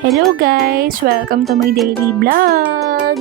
Hello guys! Welcome to my daily vlog!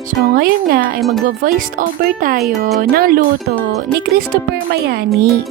So ngayon nga ay magvo-voice over tayo ng luto ni Christopher Mayani.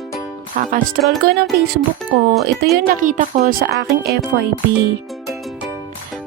Kakastroll ko ng Facebook ko, ito yung nakita ko sa aking FYP.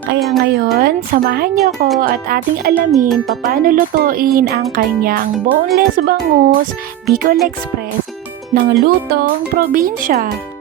Kaya ngayon, samahan niyo ko at ating alamin paano lutuin ang kanyang boneless bangus Bicol Express ng lutong probinsya.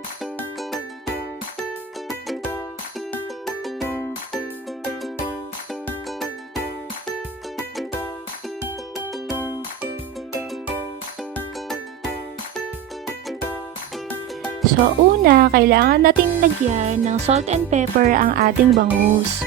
So una, kailangan nating lagyan ng salt and pepper ang ating bangus.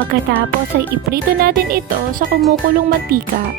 Pagkatapos ay iprito natin ito sa kumukulong mantika.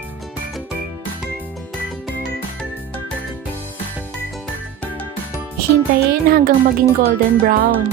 Hintayin hanggang maging golden brown.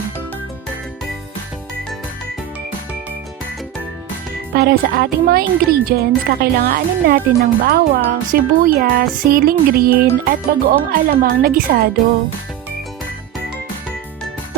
Para sa ating mga ingredients, kakailanganin natin ng bawang, sibuyas, siling green, at bagoong alamang na gisado.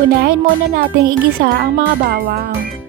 Unahin muna nating igisa ang mga bawang.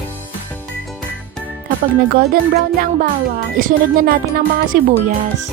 Kapag na golden brown na ang bawang, isunod na natin ang mga sibuyas.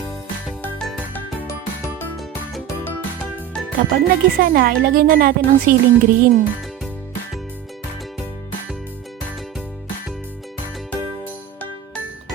Kapag nagisa na, ilagay na natin ang siling green.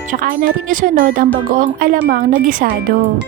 Tsaka natin isunod ang bagoong alamang na gisado.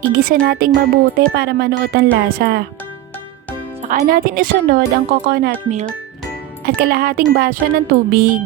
Igisa nating mabuti para manuot ang lasa. Saka natin isunod ang coconut milk at kalahating baso ng tubig.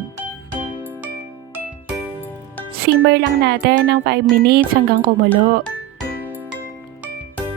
Simmer lang natin ng 5 minutes hanggang kumulo.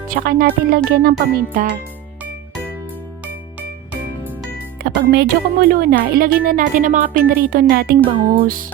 Tsaka natin lagyan ng paminta. Kapag medyo kumulo na, ilagay na natin ang mga pinrito nating bangus.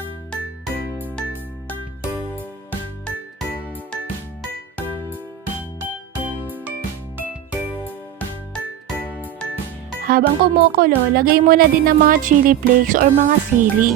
Habang kumukulo, lagay mo na din ng mga chili flakes or mga sili.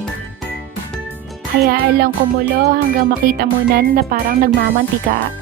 Hayaan lang kumulo hanggang makita mo na parang nagmamantika.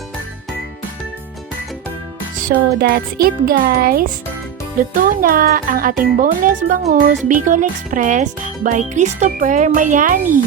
So that's it guys! Luto na ang ating boneless bangus Bicol Express by Christopher Mayani.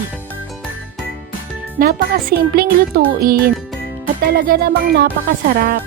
Napakasimpleng lutuin at talaga namang napakasarap.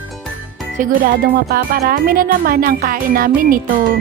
Siguradong mapaparami na naman ang kain namin nito.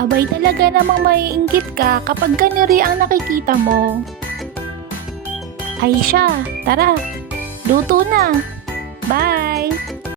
Abay talaga namang maiinggit ka kapag ganiri ang nakikita mo. Ay siya, tara, luto na!